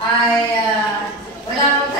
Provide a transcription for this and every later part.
ay walang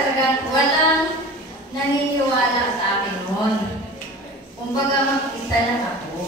naniniwala sa akin noon. Kumbaga mag-isa lang ako.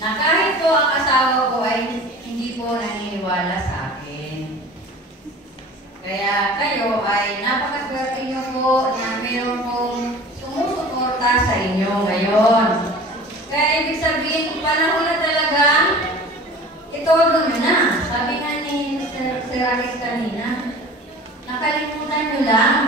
Na kahit po ang asawa ko ay hindi po naniniwala sa akin. Kaya kayo ay napakaswerte niyo po na meron pong sumusuporta sa inyo ngayon. Kaya ibig sabihin, panahon na talaga, itodo na. Sabi nga ni Sir Aris kanina, nakalimutan nyo lang.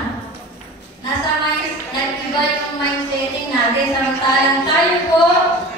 Nag-iba yung mindsetting natin. Samantalang tayo po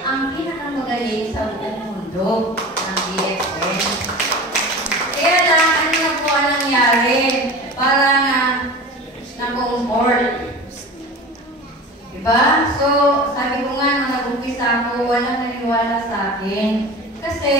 ang pinakamagaling sa buong mundo ng BFM. Kaya lang, ano na po ang nangyari? Parang na-comfort. Diba? So, sabi ko nga, nung nag-umpisa ako, walang naniwala sa akin. Kasi,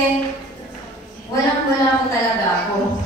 walang-wala po talaga ako.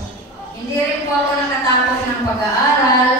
Hindi rin po ako nakatapos ng pag-aaral.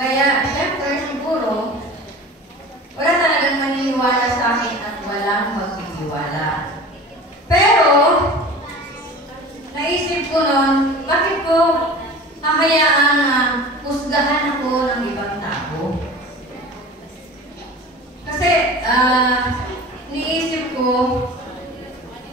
Kaya, syempre, siguro, wala talagang maniniwala sa akin at walang magtitiwala. Pero, naisip ko noon, bakit po hahayaan na husgahan ako ng ibang tao? Kasi, niisip ko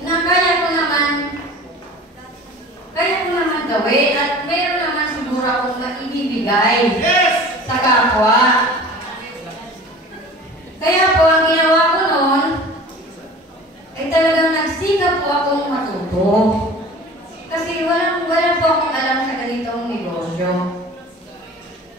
na kaya ko naman gawin at meron naman siguro akong maibibigay sa kapwa. Kaya po, ang ginawa ko noon ay talagang nagsikap po akong matuto. Kasi wala po akong alam sa ganitong negosyo.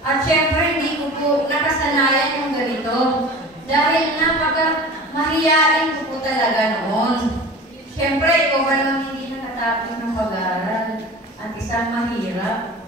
At syempre, hindi ko po nakasanayan yung ganito. Dahil mahiyain ko po talaga noon. Syempre, ikaw ba naman hindi nakatapos ng pag-aaral at isang mahirap?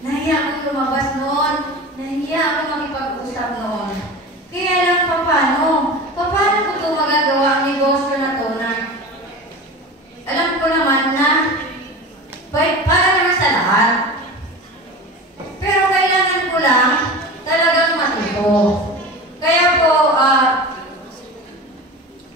Nahiya akong lumabas noon. Nahiya akong makipag-usap noon. Kaya lang, paano ko ito magagawa ang negosyo na ito na alam ko naman na para naman sa lahat. Pero kailangan ko lang talagang matuto. Kaya po,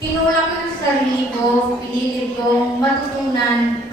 tinulak ko yung sarili ko, pinilit kong matutunan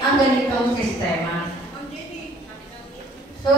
ang ganitong sistema. So,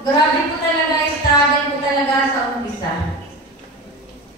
grabe ko talaga, struggle ko talaga sa umpisa.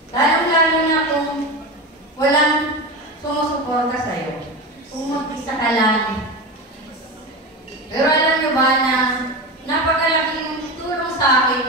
Lalong-lalo na kung walang sumusuporta sa'yo. Kung mag-isa ka lang. Pero alam nyo ba na napakalaking tulong sa akin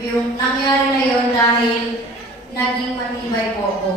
yung nangyari na yun dahil naging matibay po ako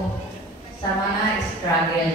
sa mga struggle.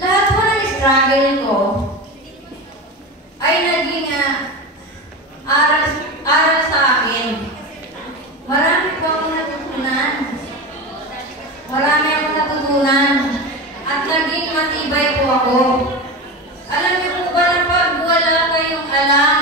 Lahat po ng struggle ko ay naging aral sa akin. Marami po akong natutunan. At naging matibay po ako. Alam niyo po ba na pag wala kayong alam,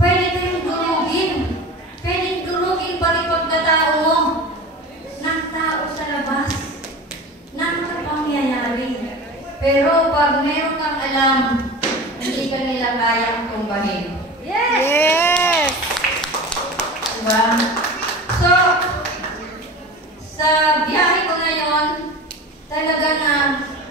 pwede kayong durugin. Pwedeng durugin pa rin pagkatao mo ng tao sa labas. Nang kapangyayari. Pero pag meron kang alam, hindi ka nila kayang tumbahin. Yes! Diba? So, sa biyahe ko ngayon, talaga na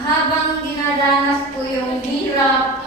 habang dinadanas ko yung hirap,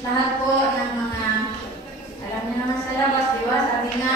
lahat po ng mga, alam niyo naman sa labas, di ba? Sabi nga,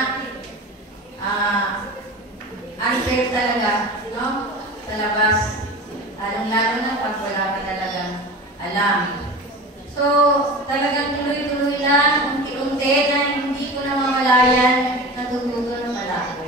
unfair talaga, no? Sa labas. Lalong-lalo na pag wala ka talagang alam. So, talagang tuloy-tuloy lang, unti-unti na hindi ko namamalayan, natututo na pala ako.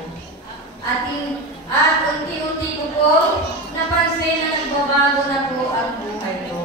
At unti-unti ko po napansin na nagbabago na po ang buhay ko.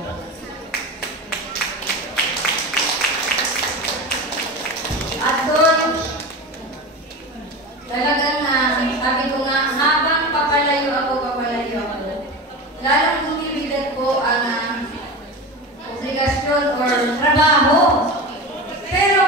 At doon, talagang sabi ko nga, habang papalayo ako, lalong bumibigat po ang obligasyon or trabaho. Pero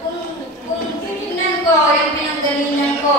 kung titignan ko yung pinanggalingan ko,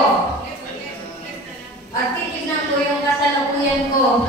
at titignan ko yung kasalukuyan ko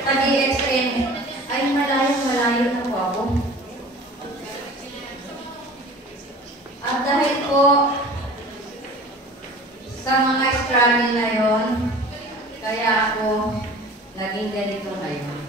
sa DXN, ay malayo na po ako. At dahil po sa mga struggle na yon, kaya ako naging ganito ngayon.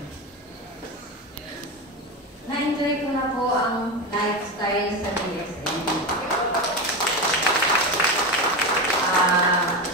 Na-enjoy ko po ang lifestyle sa BSN.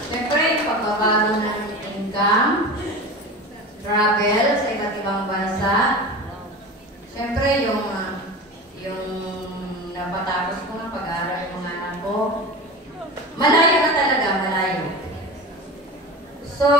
Siyempre, pagbabago ng income, travel sa iba't ibang bansa. Siyempre, yung napatapos ko ng pag-aaral ng mga anak ko. Malayo na talaga, malayo. So,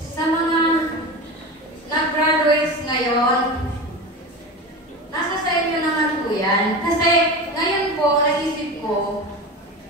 sa mga nag-graduates ngayon, nasa sa inyo naman po yan. Kasi ngayon po, naisip ko,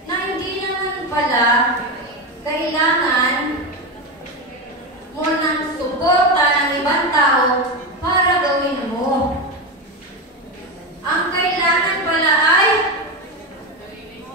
na hindi naman pala kailangan mo ng suporta ng ibang tao para gawin mo. Ang kailangan pala ay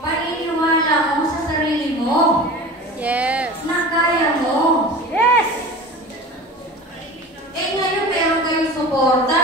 paniniwala mo sa sarili mo. Yes. Na kaya mo. Yes. Eh ngayon meron kayong suporta.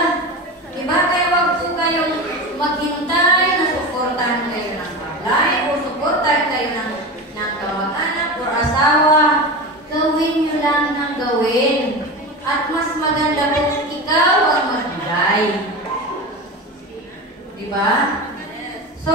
Diba? Kaya wag po kayong maghintay na suportahan kayo ng palay o suportahan kayo ng kamag-anak o asawa. Gawin nyo lang ng gawin. At mas maganda kung ikaw ang magbigay. Diba? So,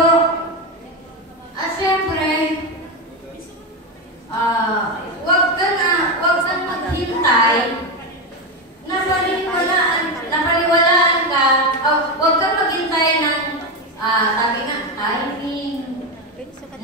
at syempre, wag kang maghintay na paniwalaan ka, wag kang maghintay ng, sabi nga, timing,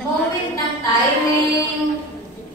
moment ng timing,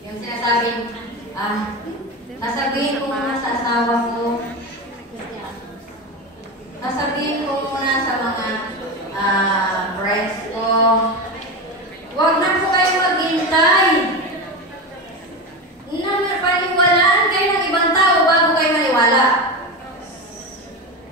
yung sinasabing, sasabihin ko muna sa asawa ko, sasabihin ko